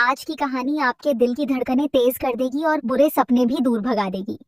आज की कहानी आपके दिल की धड़कनें तेज कर देगी और बुरे सपने भी दूर भगा देगी।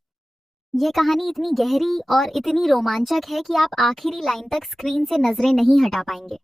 ये कहानी इतनी गहरी और इतनी रोमांचक है कि आप आखिरी लाइन तक स्क्रीन से नजरें नहीं हटा पाएंगे।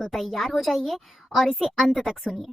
तो तैयार हो जाइए और इसे अंत तक सुनिए।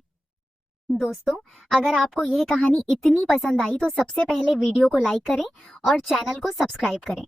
दोस्तों, अगर आपको यह कहानी इतनी पसंद आई तो सबसे पहले वीडियो को लाइक करें और चैनल को सब्सक्राइब करें।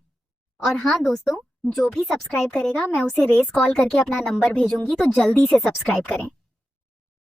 और हाँ दोस्तों, जो भी सब्सक्राइब करेगा मैं उसे रेस कॉल करके अपना नंबर भेजूंगी, तो जल्दी से सब्सक्राइब करें।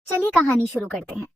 चलिए कहानी शुरू करते हैं।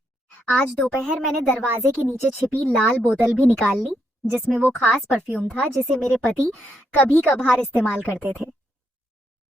आज दोपहर मैंने दरवाजे के नीचे छिपी लाल बोतल भी निकाल ली, जिसमें वो खास परफ्यूम था जिसे मेरे पति कभी कभार इस्तेमाल करते थे।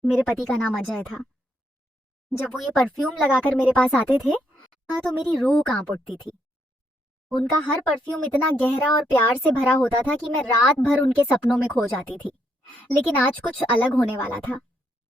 मेरे पति का नाम अजय था। जब वो ये परफ्यूम लगाकर मेरे पास आते थे, हाँ, तो मेरी रूह कांप उठती थी। उनका हर परफ्यूम इतना गहरा और प्यार से भरा होता था कि मैं रात भर उनके सपनों में खो जाती थी। लेकिन आज कुछ अलग होने वाला था।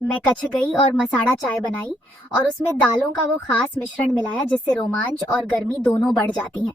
मैं कछ गई और मसाला चाय बनाई और उसमें दालों का वो खास मिश्रण मिलाया जिससे रोमांच और गर्मी दोनों बढ़ जाती हैं।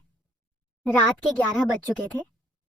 रात के 11 बज चुके थे।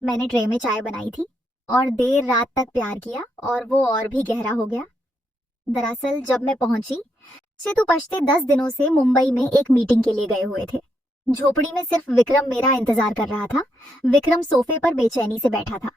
मैंने ट्रे में चाय बनाई थी और देर रात तक प्यार किया और वो और भी गहरा हो गया। दरअसल जब मैं पहुंची, सेतु पछते 10 दिनों से मुंबई में एक मीटिंग के लिए गए हुए थे। झोपड़ी में सिर्फ विक्रम मेरा इंतजार कर रहा था। विक्रम सोफे पर बेचैनी से बैठा था।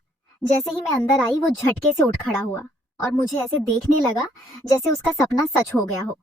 जैसे ही मैं अंदर आई वो झटके से उठ खड़ा हुआ और मुझे ऐसे देखने लगा जैसे उसका सपना सच हो गया हो।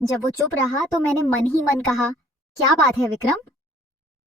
जब वो चुप रहा तो मैंने मन ही मन कहा, क्या बात है विक्रम,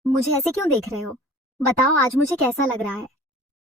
मुझे ऐसे क्यों देख रहे हो? बताओ आज मुझे कैसा लग रहा है?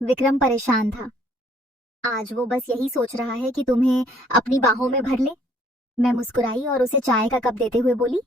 विक्रम परेशान था। आज वो बस यही सोच रहा है कि तुम्हें अपनी बाहों में भर ले। मैं मुस्कुराई और उसे चाय का कप देते हुए बोली,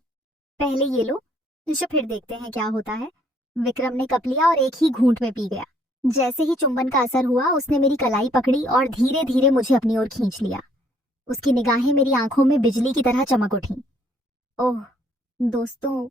पहले ये लो, फिर देखते हैं क्या होता है। विक्रम ने कप लिया और एक ही घूंट में पी गया। जैसे ही चुंबन का असर हुआ उसने मेरी कलाई पकड़ी और धीरे धीरे मुझे अपनी ओर खींच लिया। उसकी निगाहें मेरी आंखों में बिजली की तरह चमक उठी। ओह दोस्तों,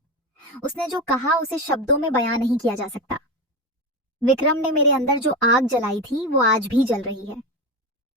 उसने जो कहा उसे शब्दों में बयां नहीं किया जा सकता। विक्रम ने मेरे अंदर जो आग जलाई थी वो आज भी जल रही है।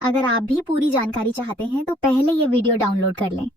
अगर आप भी पूरी जानकारी चाहते हैं तो पहले ये वीडियो डाउनलोड कर लें।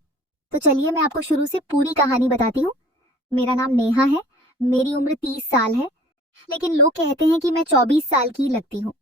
तो चलिए मैं आपको शुरू से पूरी कहानी बताती हूँ। मेरा नाम नेहा है। मेरी उम्र 30 साल है, लेकिन लोग कहते हैं कि मैं 24 साल की लगती हूँ।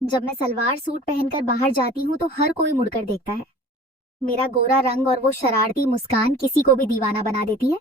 जब मैं सलवार सूट पहनकर बाहर जाती हूँ तो हर कोई मुड़कर देखता है। मेरा गोरा रंग और वो शरारती मुस्कान किसी को भी दीवाना बना देती है।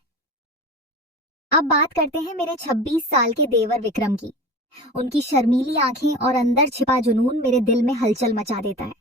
अब बात करते हैं मेरे 26 साल के देवर विक्रम की। उनकी शर्मीली आंखें और अंदर छिपा जुनून मेरे दिल में हलचल मचा देता है।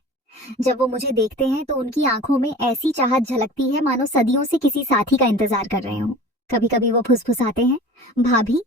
जब वो मुझे देखते हैं तो उनकी आंखों में ऐसी चाहत झलकती है मानो सदियों से किसी साथी का इंतजार कर रहे हों। कभी कभी वो फुसफुसाते हैं, भाभी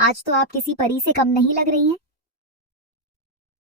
आज तो आप किसी परी से कम नहीं लग रही हैं।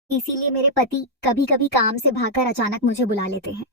इसीलिए मेरे पति कभी कभी काम से भागकर अचानक मुझे बुला लेते हैं।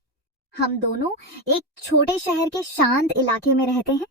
हम दोनों एक छोटे शहर के शांत इलाके में रहते हैं।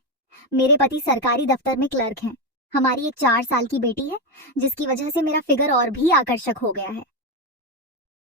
मेरे पति सरकारी दफ्तर में क्लर्क हैं। हमारी एक 4 साल की बेटी है, जिसकी वजह से मेरा फिगर और भी आकर्षक हो गया है।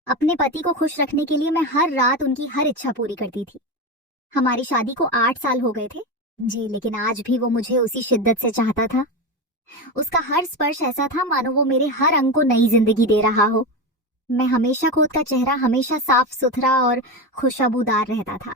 अपने पति को खुश रखने के लिए मैं हर रात उनकी हर इच्छा पूरी करती थी। हमारी शादी को 8 साल हो गए थे जी, लेकिन आज भी वो मुझे उसी शिद्दत से चाहता था। उसका हर स्पर्श ऐसा था मानो वो मेरे हर अंग को नई जिंदगी दे रहा हो। मैं हमेशा खुद का चेहरा हमेशा साफ सुथरा और खुशबूदार रहता था।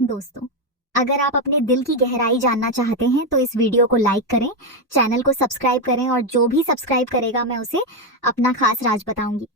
दोस्तों, अगर आप अपने दिल की गहराई जानना चाहते हैं तो इस वीडियो को लाइक करें, चैनल को सब्सक्राइब करें और जो भी सब्सक्राइब करेगा मैं उसे अपना खास राज बताऊंगी।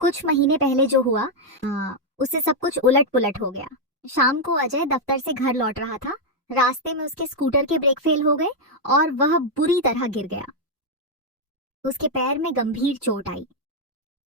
कुछ महीने पहले जो हुआ, उससे सब कुछ उलट पुलट हो गया। शाम को अजय दफ्तर से घर लौट रहा था। रास्ते में उसके स्कूटर के ब्रेक फेल हो गए और वह बुरी तरह गिर गया। उसके पैर में गंभीर चोट आई।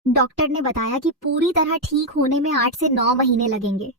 डॉक्टर ने बताया कि पूरी तरह ठीक होने में 8 से 9 महीने लगेंगे।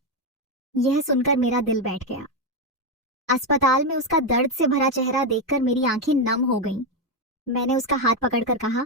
यह सुनकर मेरा दिल बैठ गया। अस्पताल में उसका दर्द से भरा चेहरा देखकर मेरी आंखें नम हो गईं। मैंने उसका हाथ पकड़कर कहा,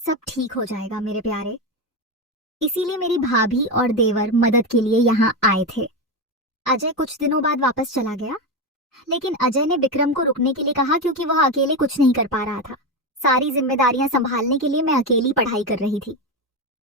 सब ठीक हो जाएगा मेरे प्यारे। इसीलिए मेरी भाभी और देवर मदद के लिए यहाँ आए थे। अजय कुछ दिनों बाद वापस चला गया, लेकिन अजय ने विक्रम को रुकने के लिए कहा क्योंकि वह अकेले कुछ नहीं कर पा रहा था। सारी जिम्मेदारियां संभालने के लिए मैं अकेली पढ़ाई कर रही थी।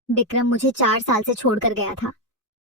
विक्रम मुझे 4 साल से छोड़कर गया था।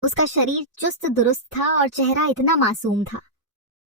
उसका शरीर चुस्त दुरुस्त था और चेहरा इतना मासूम था।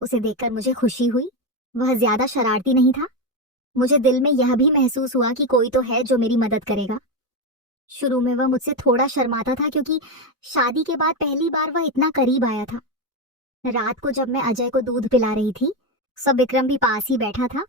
उसे देखकर मुझे खुशी हुई। वह ज्यादा शरारती नहीं था। मुझे दिल में यह भी महसूस हुआ कि कोई तो है जो मेरी मदद करेगा। शुरू में वह मुझसे थोड़ा शर्माता था क्योंकि शादी के बाद पहली बार वह इतना करीब आया था। रात को जब मैं अजय को दूध पिला रही थी, सब विक्रम भी पास ही बैठा था।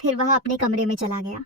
फिर वह अपने कमरे में चला गया।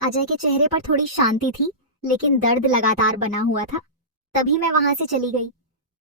अजय के चेहरे पर थोड़ी शांति थी, लेकिन दर्द लगातार बना हुआ था। तभी मैं वहां से चली गई।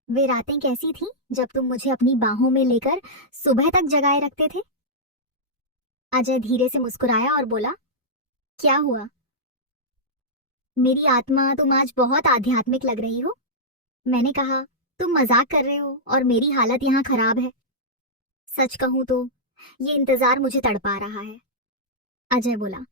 वे रातें कैसी थीं जब तुम मुझे अपनी बाहों में लेकर सुबह तक जगाए रखते थे? अजय धीरे से मुस्कुराया और बोला, क्या हुआ? मेरी आत्मा, तुम आज बहुत आध्यात्मिक लग रही हो। मैंने कहा, तुम मजाक कर रहे हो और मेरी हालत यहाँ खराब है। सच कहूं तो ये इंतजार मुझे तड़पा रहा है। अजय बोला,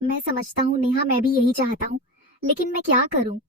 मैं समझता हूँ नेहा, मैं भी यही चाहता हूँ, लेकिन मैं क्या करूँ?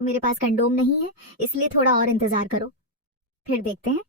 मेरे पास कंडोम नहीं है, इसलिए थोड़ा और इंतजार करो, फिर देखते हैं।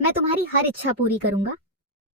मैं तुम्हारी हर इच्छा पूरी करूंगा।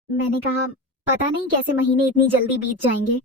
मैंने कहा, पता नहीं कैसे महीने इतनी जल्दी बीत जाएंगे।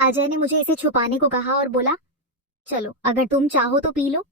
अजय ने मुझे इसे छुपाने को कहा और बोला, चलो अगर तुम चाहो तो पी लो।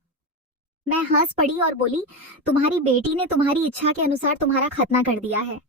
मैं हंस पड़ी और बोली, तुम्हारी बेटी ने तुम्हारी इच्छा के अनुसार तुम्हारा खतना कर दिया है।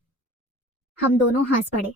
हम दोनों हंस पड़े।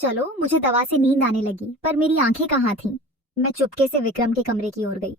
चलो, मुझे दवा से नींद आने लगी, पर मेरी आंखें कहाँ थीं। मैं चुपके से विक्रम के कमरे की ओर गई।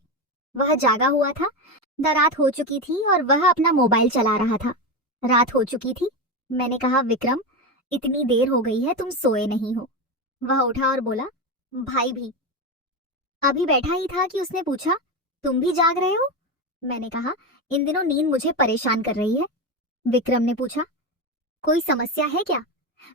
वह जागा हुआ था। रात हो चुकी थी और वह अपना मोबाइल चला रहा था। रात हो चुकी थी। मैंने कहा, विक्रम, इतनी देर हो गई है, तुम सोए नहीं हो। वह उठा और बोला, भाई भी। अभी बैठा ही था कि उसने पूछा, तुम भी जाग रहे हो? मैंने कहा, इन दिनों नींद मुझे परेशान कर रही है। विक्रम ने पूछा, कोई समस्या है क्या?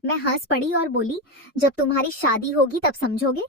मैं हंस पड़ी और बोली, जब तुम्हारी शादी होगी तब समझोगे।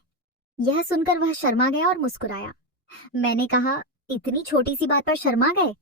यह सुनकर वह शर्मा गया और मुस्कुराया। मैंने कहा, इतनी छोटी सी बात पर शर्मा गए?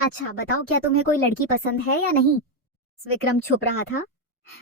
अच्छा बताओ, क्या तुम्हें कोई लड़की पसंद है या नहीं? विक्रम छुप रहा था।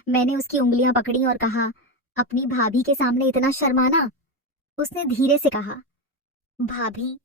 मैंने उसकी उंगलियां पकड़ी और कहा, अपनी भाभी के सामने इतना शर्माना? उसने धीरे से कहा, भाभी,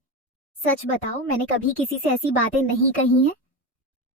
सच बताओ, मैंने कभी किसी से ऐसी बातें नहीं कही हैं।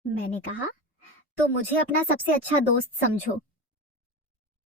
मैंने कहा, तो मुझे अपना सबसे अच्छा दोस्त समझो।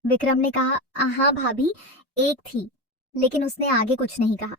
विक्रम ने कहा, हाँ भाभी, एक थी, लेकिन उसने आगे कुछ नहीं कहा।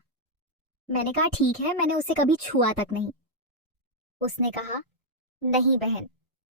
मैंने कहा, ठीक है, मैंने उसे कभी छुआ तक नहीं। उसने कहा, नहीं बहन।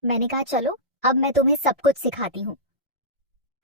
मैंने कहा, चलो अब मैं तुम्हें सब कुछ सिखाती हूँ।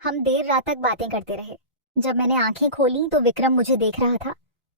हम देर रात तक बातें करते रहे। जब मैंने आंखें खोली तो विक्रम मुझे देख रहा था।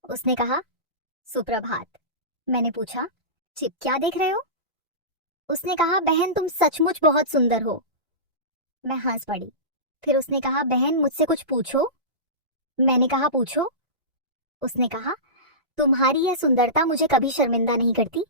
उसने कहा, सुप्रभात। मैंने पूछा, चिप, क्या देख रहे हो? उसने कहा, बहन तुम सचमुच बहुत सुंदर हो। मैं हंस पड़ी। फिर उसने कहा, बहन मुझसे कुछ पूछो। मैंने कहा, पूछो। उसने कहा, तुम्हारी यह सुंदरता मुझे कभी शर्मिंदा नहीं करती।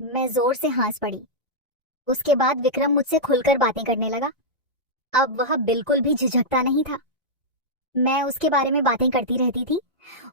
मैं जोर से हंस पड़ी। उसके बाद विक्रम मुझसे खुलकर बातें करने लगा। अब वह बिल्कुल भी झिझकता नहीं था। मैं उसके बारे में बातें करती रहती थी।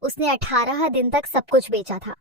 उसने 18 दिन तक सब कुछ बेचा था।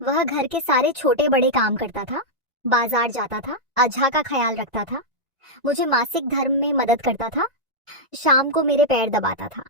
वह घर के सारे छोटे बड़े काम करता था, बाजार जाता था, अझा का ख्याल रखता था, मुझे मासिक धर्म में मदद करता था, शाम को मेरे पैर दबाता था।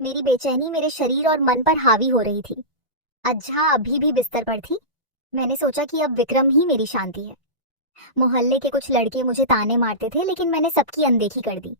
मेरी बेचैनी मेरे शरीर और मन पर हावी हो रही थी। अझा अभी भी बिस्तर पर थी। मैंने सोचा कि अब विक्रम ही मेरी शांति है। मोहल्ले के कुछ लड़के मुझे ताने मारते थे, लेकिन मैंने सबकी अनदेखी कर दी,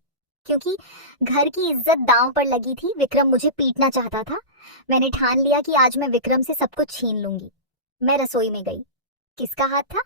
क्योंकि घर की इज्जत दांव पर लगी थी। विक्रम मुझे पीटना चाहता था। मैंने ठान लिया कि आज मैं विक्रम से सब कुछ छीन लूंगी। मैं रसोई में गई। किसका हाथ था?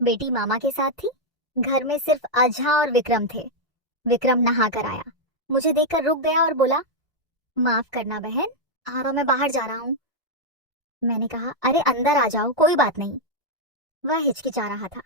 बेटी मामा के साथ थी। घर में सिर्फ अझा और विक्रम थे। विक्रम नहा कर आया, मुझे देखकर रुक गया और बोला, माफ करना बहन, अब मैं बाहर जा रहा हूँ। मैंने कहा, अरे अंदर आ जाओ, कोई बात नहीं। वह हिचकिचा रहा था।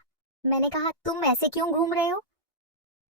मैंने कहा, तुम ऐसे क्यों घूम रहे हो?